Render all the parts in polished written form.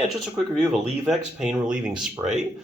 Yeah, just a quick review of AleveX pain relieving spray.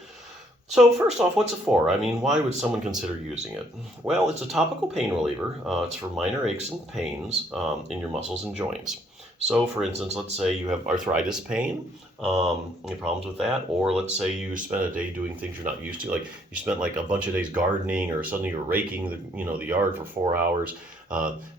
So first off, what's it for? I mean, why would someone consider using it? Well, it's a topical pain reliever. It's for minor aches and pains in your muscles and joints. So for instance, let's say you have arthritis pain, any problems with that? Or let's say you spent a day doing things you're not used to, like you spent like a bunch of days gardening, or suddenly you're raking the yard for 4 hours.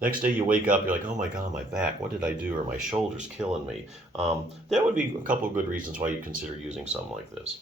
Next day you wake up, you're like, oh my God, my back, what did I do? Or my shoulder's killing me. That would be a couple of good reasons why you'd consider using something like this.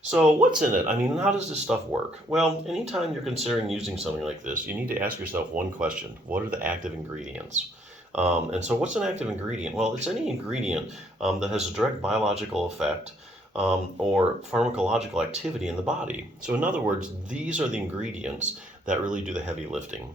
So what's in it? I mean, how does this stuff work? Well, anytime you're considering using something like this, you need to ask yourself one question. What are the active ingredients? And so what's an active ingredient? Well, it's any ingredient that has a direct biological effect or pharmacological activity in the body. So in other words, these are the ingredients that really do the heavy lifting.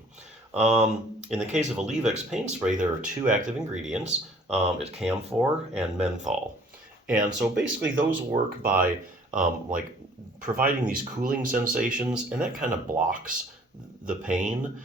In the case of AleveX pain spray, there are two active ingredients. It's camphor and menthol. And so basically those work by like providing these cooling sensations, and that kind of blocks the pain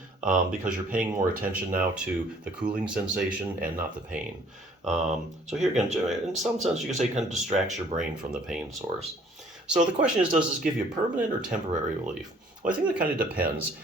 because you're paying more attention now to the cooling sensation and not the pain. So here again, in some sense, you could say it kind of distracts your brain from the pain source. So the question is, does this give you permanent or temporary relief? Well, I think that kind of depends.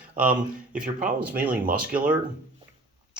If your problem is mainly muscular,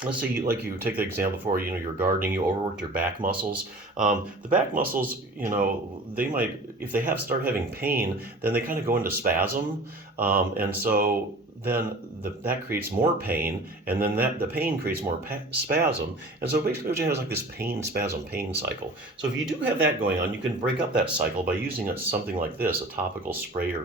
let's say you take the example before, you're gardening, you overworked your back muscles. The back muscles, they might, if they start having pain, then they kind of go into spasm. And so then that creates more pain, and then the pain creates more spasm. And so basically what you have is like this pain, spasm, pain cycle. So if you do have that going on, you can break up that cycle by using something like this, a topical spray or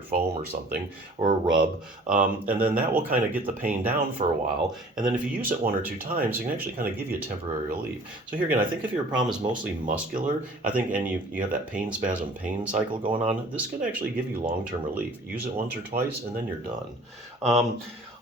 foam or something, or a rub. And then that will kind of get the pain down for a while. And then if you use it one or two times, it can actually kind of give you a temporary relief. So here again, I think if your problem is mostly muscular, and you have that pain, spasm, pain cycle going on, this can actually give you long-term relief. Use it once or twice, and then you're done.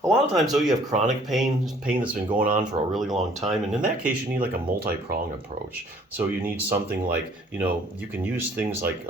A lot of times, though, you have chronic pain that's been going on for a really long time, and in that case, you need like a multi-prong approach. So you need something like, you can use things like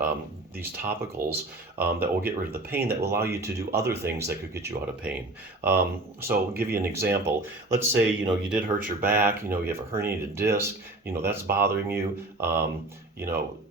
these topicals that will get rid of the pain, that will allow you to do other things that could get you out of pain. So I'll give you an example. Let's say, you did hurt your back, you have a herniated disc, that's bothering you.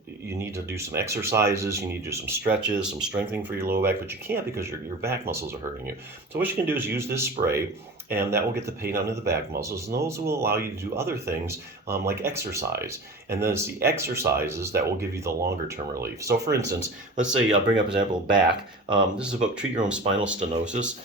You need to do some exercises, you need to do some stretches, some strengthening for your lower back, but you can't because your back muscles are hurting you. So what you can do is use this spray, and that will get the pain out of the back muscles, and those will allow you to do other things like exercise. And then it's the exercises that will give you the longer term relief. So for instance, let's say I'll bring up an example of back. This is a book, Treat Your Own Spinal Stenosis.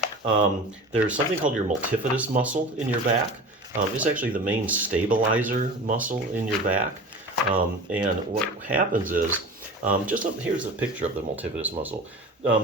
There's something called your multifidus muscle in your back. It's actually the main stabilizer muscle in your back. And what happens is, here's a picture of the multifidus muscle.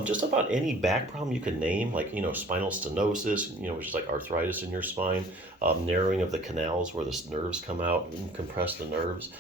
Just about any back problem you can name, like, spinal stenosis, which is like arthritis in your spine, narrowing of the canals where the nerves come out and compress the nerves.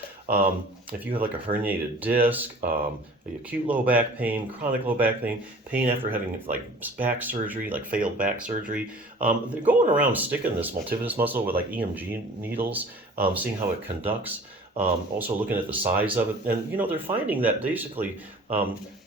If you have like a herniated disc, acute low back pain, chronic low back pain, pain after having like back surgery, like failed back surgery, they're going around sticking this multifidus muscle with like EMG needles, seeing how it conducts. Also looking at the size of it, and they're finding that basically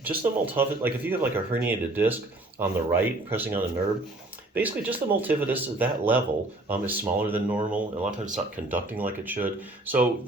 just the multifidus, like if you have like a herniated disc on the right pressing on a nerve, basically just the multifidus at that level is smaller than normal, and a lot of times it's not conducting like it should. So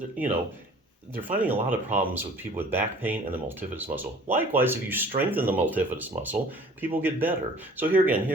they're finding a lot of problems with people with back pain and the multifidus muscle. Likewise, if you strengthen the multifidus muscle, people get better. So here again,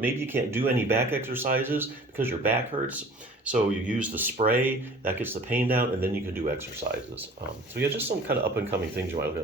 maybe you can't do any back exercises because your back hurts. So you use the spray, that gets the pain down, and then you can do exercises. So yeah, just some kind of up-and-coming things you might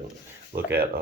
look at.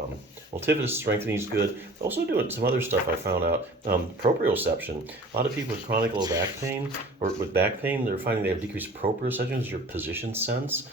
Multifidus strengthening is good. Also doing some other stuff I found out. Proprioception. A lot of people with chronic low back pain, or with back pain, they're finding they have decreased proprioception, is your position sense.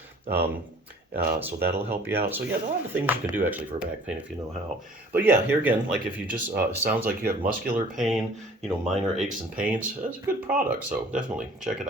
So that'll help you out. So yeah, there are a lot of things you can do actually for back pain if you know how. But yeah, here again, like if you just, sounds like you have muscular pain, minor aches and pains, it's a good product. So definitely check it out.